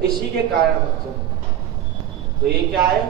इसी के कारण भक्तों, तो ये क्या है?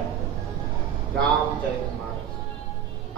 रामचरितमानस।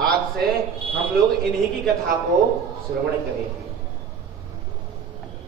आज से हम लोग इन्हीं की कथा को श्रवण करेंगे।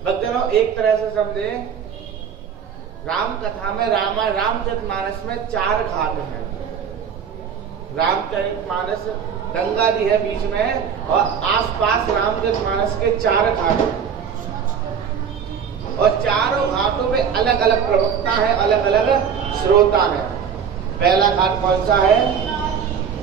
भक्तों, एक तरह से समझे, राम कथा में रामचरितमानस में 4 घाट हैं। रामचरितमानस गंगा जी है बीच में, और आसपास रामचरितमानस के 4 घाट हैं, और चारों घाटों में अलग अलग प्रवक्ता है, अलग अलग श्रोता है। पहला घाट कौन सा है?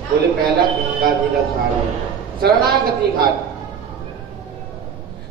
बोले पहला गंगा जी का घाट है, शरणागति घाट,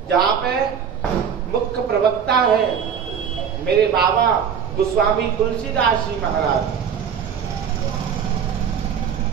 जहां पे मुख्य प्रवक्ता है मेरे बाबा गोस्वामी तुलसीदास जी महाराज।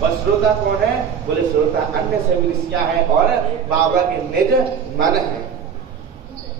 और श्रोता कौन है? बोले श्रोता अन्य सभी ऋषियां है और बाबा के निज मन है,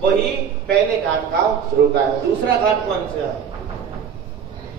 वही पहले घाट का श्रोता है। दूसरा घाट कौन सा है?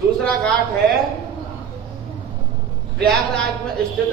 दूसरा घाट है प्रयागराज में स्थित,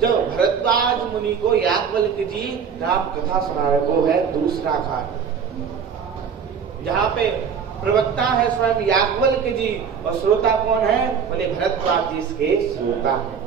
जो भरद्वाज मुनि को याज्ञवल्क्य जी राम कथा सुना रहे, वो है दूसरा घाट, जहाँ पे प्रवक्ता है स्वयं याज्ञवल्क्य जी, और श्रोता कौन है? बोले भरद्वाज जी इसके श्रोता है।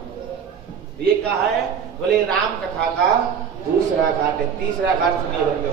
ये कहा है? बोले राम कथा का दूसरा घाट है। तीसरा घाट सुनिए बंधु,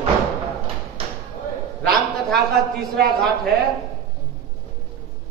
राम कथा का तीसरा घाट है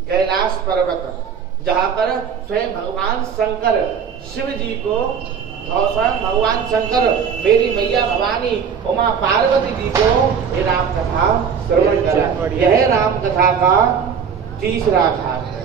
कैलाश पर्वत, जहां पर स्वयं भगवान शंकर शिव जी को, भगवान शंकर मेरी मैया भवानी उमा पार्वती जी को ये राम कथा श्रवण करा। यह राम कथा का तीसरा घाट है।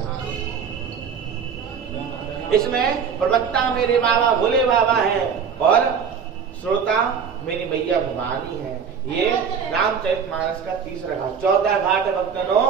इसमें प्रवक्ता मेरे बाबा भोले बाबा है, और श्रोता मेरी मैया भवानी है। ये रामचरितमानस का तीसरा घाट। चौथा घाट है भक्तों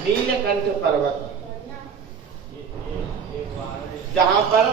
नीलकंठ पर्वत, जहां पर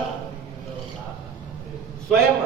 स्वयं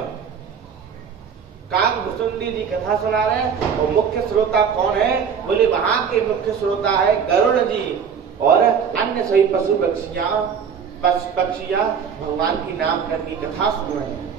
काकभुसुंडी जी कथा सुना रहे हैं, और मुख्य श्रोता कौन है? बोले वहां के मुख्य श्रोता है गरुड़ जी, और अन्य सभी पशु पक्षियां भगवान की नाम करके कथा सुन रहे हैं।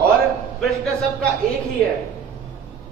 और प्रश्न सबका एक ही है।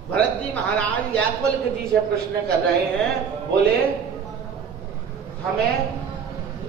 भरत जी महाराज याज्ञवल्क्य जी से प्रश्न कर रहे हैं, बोले हमें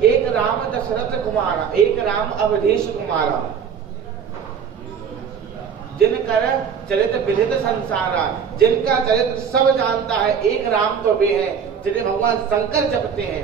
एक राम दशरथ कुमारा, एक राम अवधेश कुमारा, जिनकर चरित्र विदित संसारा, जिनका चरित्र सब जानता है, एक राम तो वे हैं जिन्हें भगवान शंकर जपते हैं।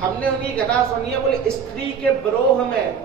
हमने उनकी कथा सुनी है। बोले स्त्री के विरोह में,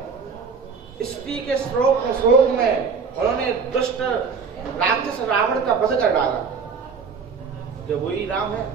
स्त्री के शोक में उन्होंने दुष्ट राक्षस रावण का वध कर डाला। जो वही राम है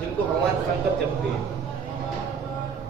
जिनको भगवान शंकर जपते हैं।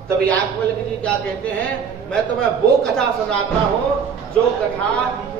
तब याज्ञवल्क्य जी क्या कहते हैं? मैं तुम्हें वो कथा सुनाता हूँ जो कथा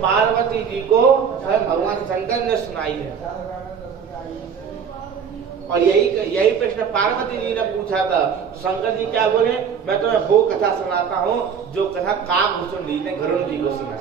पार्वती जी को भगवान शंकर ने सुनाई है। और यही प्रश्न पार्वती जी ने पूछा था। शंकर जी क्या बोले? मैं तुम्हें वो कथा सुनाता हूँ जो कथा काकभुसुंडी ने गरुड़ जी को सुनाई।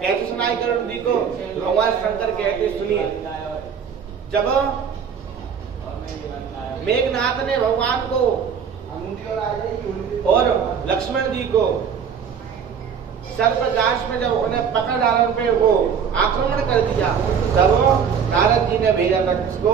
कैसे सुनाई गरुड़ जी को? भगवान शंकर कहते, सुनिए, जब मेघनाथ ने भगवान को और लक्ष्मण जी को सर्पगाछ में जब उन्हें पकड़ डाला, पे वो आक्रमण कर दिया, तब नारद जी ने भेजा था किसको?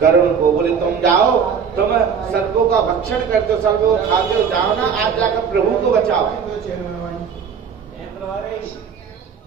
गरुड़ को। बोले तुम जाओ, तुम सर्पों का भक्षण करते हो, सर्पों को खाते हो, जाओ ना, आज जाकर प्रभु को बचाओ।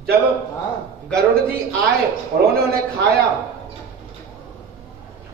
जब गरुड़ जी आए, उन्होंने उन्हें खाया,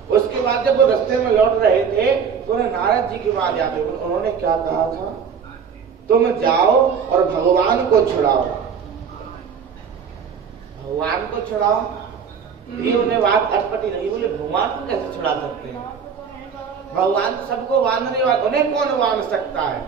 उसके बाद जब वो रास्ते में लौट रहे थे तो उन्हें नारद जी की बात याद आई। उन्होंने क्या कहा था? तुम जाओ और भगवान को छुड़ाओ, भगवान को छुड़ाओ। ये उन्हें बात अटपटी नहीं। बोले भगवान को कैसे छुड़ा सकते हैं? भगवान सबको बांधने वाला, उन्हें कौन बांध सकता है?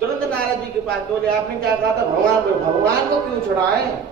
तुरंत नारद जी के पास बोले आपने क्या कहा था? भगवान को क्यों छुड़ाए?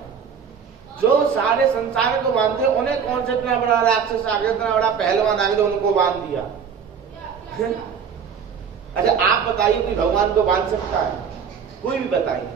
जो सारे संसार को बांधते उन्हें कौन से इतना बड़ा राक्षस आ गया, इतना बड़ा पहलवान आ गया, उनको बांध दिया। अच्छा आप बताइए, कोई भगवान को बांध सकता है? कोई भी बताइए,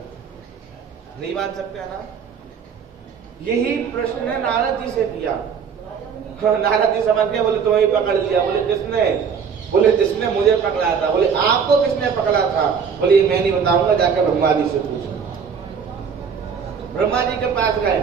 नहीं बांध सकते है ना। यही प्रश्न ने नारद जी से किया। नारद जी समझ गए, बोले तुम्हें पकड़ लिया। बोले किसने? बोले जिसने मुझे पकड़ा था। बोले आपको किसने पकड़ा था? बोले मैं नहीं बताऊंगा, जाकर ब्रह्मा जी से पूछो। ब्रह्मा जी के पास गए।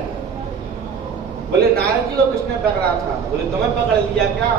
बोले नारद जी को किसने पकड़ा था? बोले तुम्हें पकड़ लिया क्या?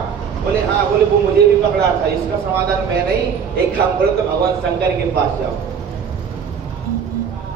बोले हाँ। बोले वो मुझे भी पकड़ा था, इसका समाधान मैं नहीं, एक काम करो तो भगवान शंकर के पास जाओ।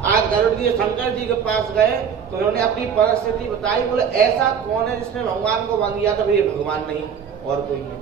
आज गरुड़ जी शंकर जी के पास गए तो उन्होंने अपनी परिस्थिति बताई। बोले ऐसा कौन है जिसने भगवान को मान लिया? तो ये भगवान नहीं और कोई नहीं।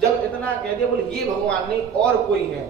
जब इतना कह दिया, बोले ये भगवान नहीं और कोई है,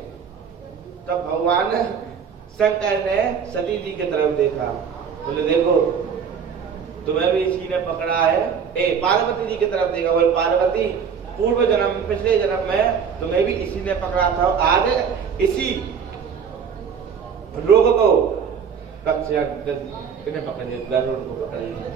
तब भगवान शंकर ने सती जी की तरफ देखा। बोले देखो तुम्हें भी इसी ने पकड़ा है। पार्वती जी की तरफ देखा। बोले पार्वती पूर्व जन्म पिछले जन्म में तुम्हें भी इसी ने पकड़ा था, आज इसी रोग को कक्षा किसने पकड़ लिया? गरुड़ को पकड़ लिया।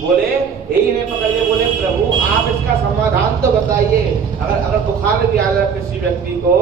बोले यही ने पकड़ लिया। बोले प्रभु आप इसका समाधान तो बताइए। अगर बुखार भी आ जाए किसी व्यक्ति को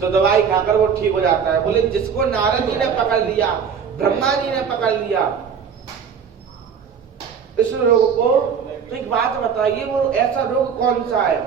तो दवाई खाकर वो ठीक हो जाता है। बोले जिसको नारद जी ने पकड़ लिया, ब्रह्मा जी ने पकड़ लिया इस रोग को, तो एक बात बताइए वो ऐसा रोग कौन सा है?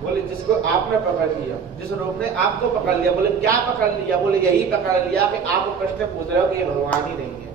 बोले जिसको आपने पकड़ लिया, जिस रोग ने आपको पकड़ लिया। बोले क्या पकड़ लिया? बोले यही पकड़ लिया कि आप प्रश्न पूछ रहे हो कि ये भगवान ही नहीं है।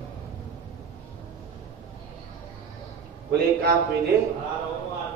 बोले एक काम कीजिए,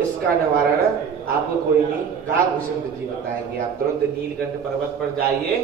इसका निवारण आपको कोई नहीं, काकभूषण जी बताएंगे। आप तुरंत नीलकंठ पर्वत पर जाइए,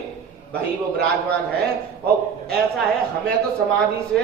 वही वो विराजमान है। और ऐसा है हमें तो समाधि से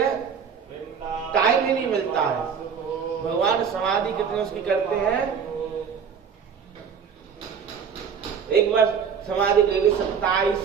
टाइम ही नहीं मिलता है। भगवान समाधि कितने उसकी करते हैं? एक बार समाधि करी 87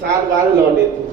साल बाद लौटे थे।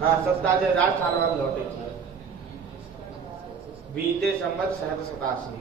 हाँ 87,000 साल बाद लौटे थे, बीते संवत 87।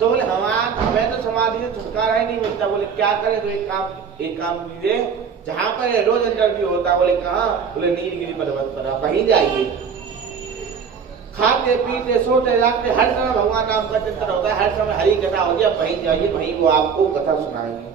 तो बोले हमें तो समाधि से छुटकारा ही नहीं मिलता। बोले क्या करें? तो एक काम कीजिए, जहां पर रोज इंटरव्यू होता, बोले कहाँ? बोले नीलगिरी पर्वत पर, आप वहीं जाइए। खाते पीते सोते जागते हर समय भगवान नाम का चिंतन होता है, हर समय हरि कथा होती है। वहीं जाइए, वहीं वो आपको कथा सुनाएंगे।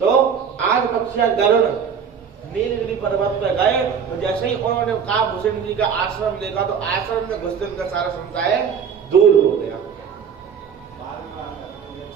तो आज पक्षिया गरुड़ नीलगिरी पर्वत पर गए तो जैसे ही उन्होंने काकभूषण जी का आश्रम देखा तो आश्रम में घुसते उनका सारा संशय दूर हो गया।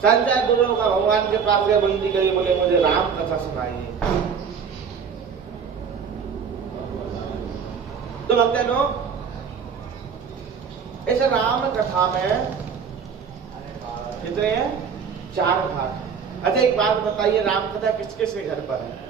संजय दूरों का भगवान के पास गए, बंदी करी। बोले मुझे राम कथा सुनाइए। तो भक्तों इस राम कथा में कितने हैं? 4 भाग। अच्छा एक बात बताइए, राम कथा किस किस के घर पर है?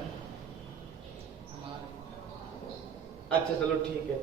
अच्छा चलो ठीक है।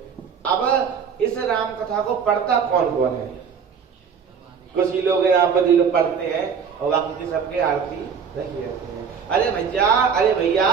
अब इस राम कथा को पढ़ता कौन कौन है? कुछ ही लोग यहाँ पर लोग पढ़ते हैं और बाकी की सबके आरती रखी रहते हैं। अरे भैया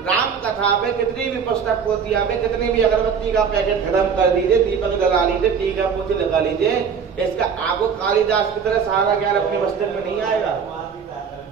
राम कथा पे कितनी भी पुस्तक पोथियां पे कितनी भी अगरबत्ती का पैकेट खत्म कर दीजिए, दीपक जला लीजिए, टीका पोथी लगा लीजिए, इसका आपको कालिदास की तरह सारा ज्ञान अपने मस्तिष्क में नहीं आएगा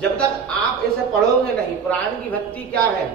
जब तक आप इसे पढ़ोगे नहीं। पुराण की भक्ति क्या है?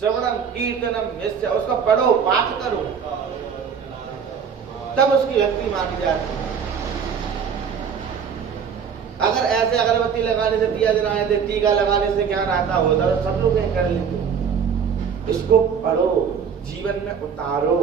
श्रवणम कीर्तनम निश्चय, उसको पढ़ो, पाठ करो, तब उसकी भक्ति मानी जाती है। अगर ऐसे अगरबत्ती लगाने से, दिया जलाने से, टीका लगाने से ज्ञान आता होता तो सब लोग कर लेते। इसको पढ़ो, जीवन में उतारो।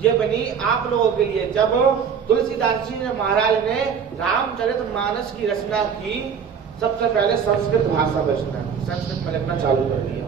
ये बनी आप लोगों के लिए। जब तुलसीदास जी ने महाराज ने रामचरितमानस की रचना की, सबसे पहले संस्कृत भाषा में रचना की, संस्कृत में लिखना चालू कर दिया।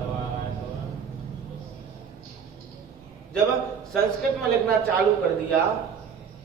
जब संस्कृत में लिखना चालू कर दिया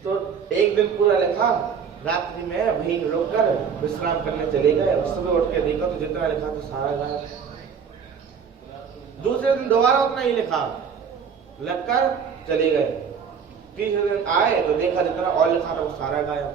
तो एक दिन पूरा लिखा, रात्रि में वहीं रुककर विश्राम करने चले गए। सुबह उठ के देखा तो जितना लिखा तो सारा गायब। दूसरे दिन दोबारा उतना ही लिखा, लगकर चले गए। तीसरे दिन आए तो देखा जितना और लिखा था वो सारा गायब।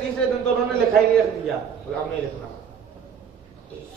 तीसरे दिन तो उन्होंने लिखा ही नहीं, रख दिया, तो अब नहीं लिखना।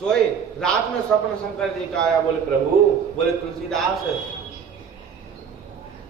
सोए, रात में स्वप्न शंकर जी का आया। बोले प्रभु, बोले तुलसीदास,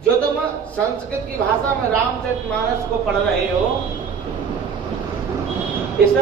जो तुम संस्कृत की भाषा में रामचरितमानस को पढ़ रहे हो, इस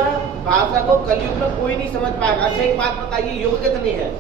भाषा को कलयुग में कोई नहीं समझ पाएगा। अच्छा एक बात बताइए, युग कितनी है?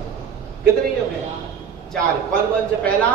कितने युग है? 4। कौन कौन से? पहला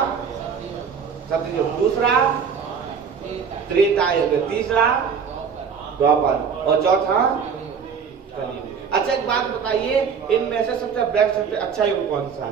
सतयुग, दूसरा त्रेता युग, तीसरा द्वापर, और चौथा कलयुग। अच्छा एक बात बताइए, इनमें से सबसे बेस्ट सबसे अच्छा युग कौन सा है?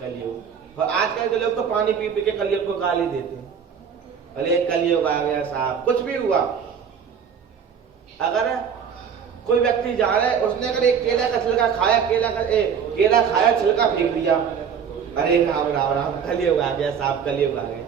कलयुग। और आजकल के लोग तो पानी पी पी के कलयुग को गाली देते हैं, अरे कलयुग आ गया साहब। कुछ भी हुआ, अगर कोई व्यक्ति जा रहा है, उसने अगर एक केला का छिलका खाया, केला खाया छिलका फेंक दिया, अरे राम राम राम कलयुग आ गया साहब, कलयुग आ गया।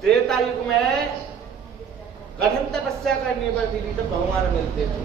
त्रेता युग में कठिन तपस्या करनी पड़ती थी, तब भगवान मिलते थे।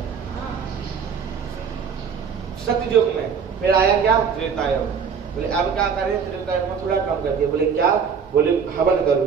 सतयुग में फिर आया क्या? त्रेता युग। बोले अब क्या करें? त्रेता युग में थोड़ा कम कर दिया। बोले क्या? बोले हवन करो।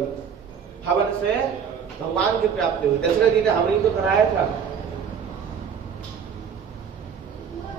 हवन से भगवान की प्राप्ति हुई। दशरथ जी ने हवन ही तो कराया था,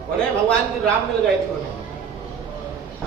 उन्हें भगवान की राम मिल गए थे उन्हें।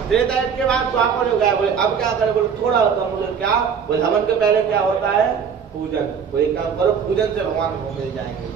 त्रेता युग के बाद द्वापर हो गया। बोले अब क्या करें? बोले थोड़ा कम। बोले क्या? बोले हवन के पहले क्या होता है? पूजन। कोई काम करो, पूजन से भगवान को मिल जाएंगे।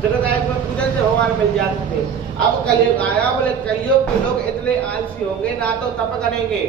त्रेता युग में पूजन से भगवान मिल जाते थे। अब कलयुग आया। बोले कलयुग के लोग इतने आलसी होंगे, ना तो तप करेंगे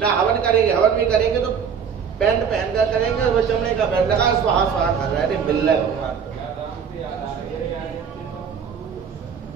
ना हवन करेंगे। हवन भी करेंगे तो पैंट पहन कर करेंगे, वो चमड़े का पैंट लगा स्वाहा स्वाहा कर रहा है, मिल रहा है भगवान।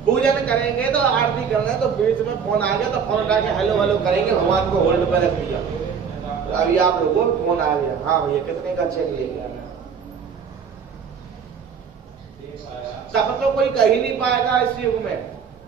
पूजन करेंगे तो आरती करना है, तो बीच में फोन आ गया तो फोन उठा के हेलो हेलो करेंगे, भगवान को होल्ड पे रख दिया। तो अभी आप लोगों को फोन आ गया, हाँ भैया कितने का चेक लेके आना। तब तो कोई कह ही नहीं पाएगा इस युग में।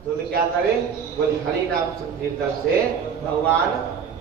तो क्या करें? बोले हरि नाम संकीर्तन से भगवान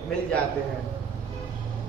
मिल जाते हैं।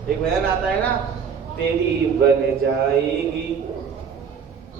एक भजन आता है ना, तेरी बन जाएगी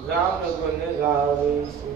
राम गुण गावे से,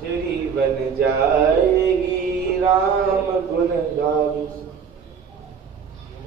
तेरी बन जाएगी राम गुण गावे से।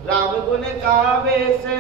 राम गुण गावे से,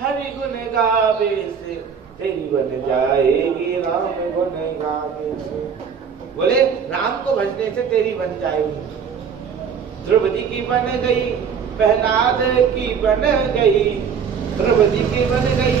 हरि गुण गावे से, तेरी बन जाएगी राम गुण गावे से। बोले राम को भजने से तेरी बन जाएगी। द्रौपदी की बन गई, प्रहलाद की बन गई, द्रौपदी की बन गई,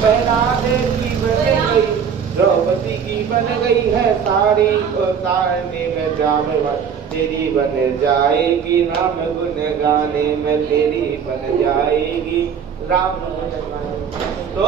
प्रहलाद की बन गई, द्रौपदी की बन गई है सारी उतारने में जामे, तेरी बन जाएगी राम गुण गाने में, तेरी बन जाएगी राम गुण गाने। तो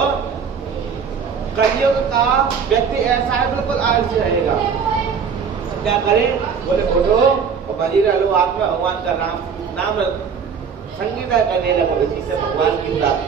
कलयुग का व्यक्ति ऐसा है, बिल्कुल आलसी रहेगा। क्या करें? बोले फोटो और बजी रहो, आप में भगवान का नाम संगीत करने लगो, इसी से भगवान की प्राप्ति।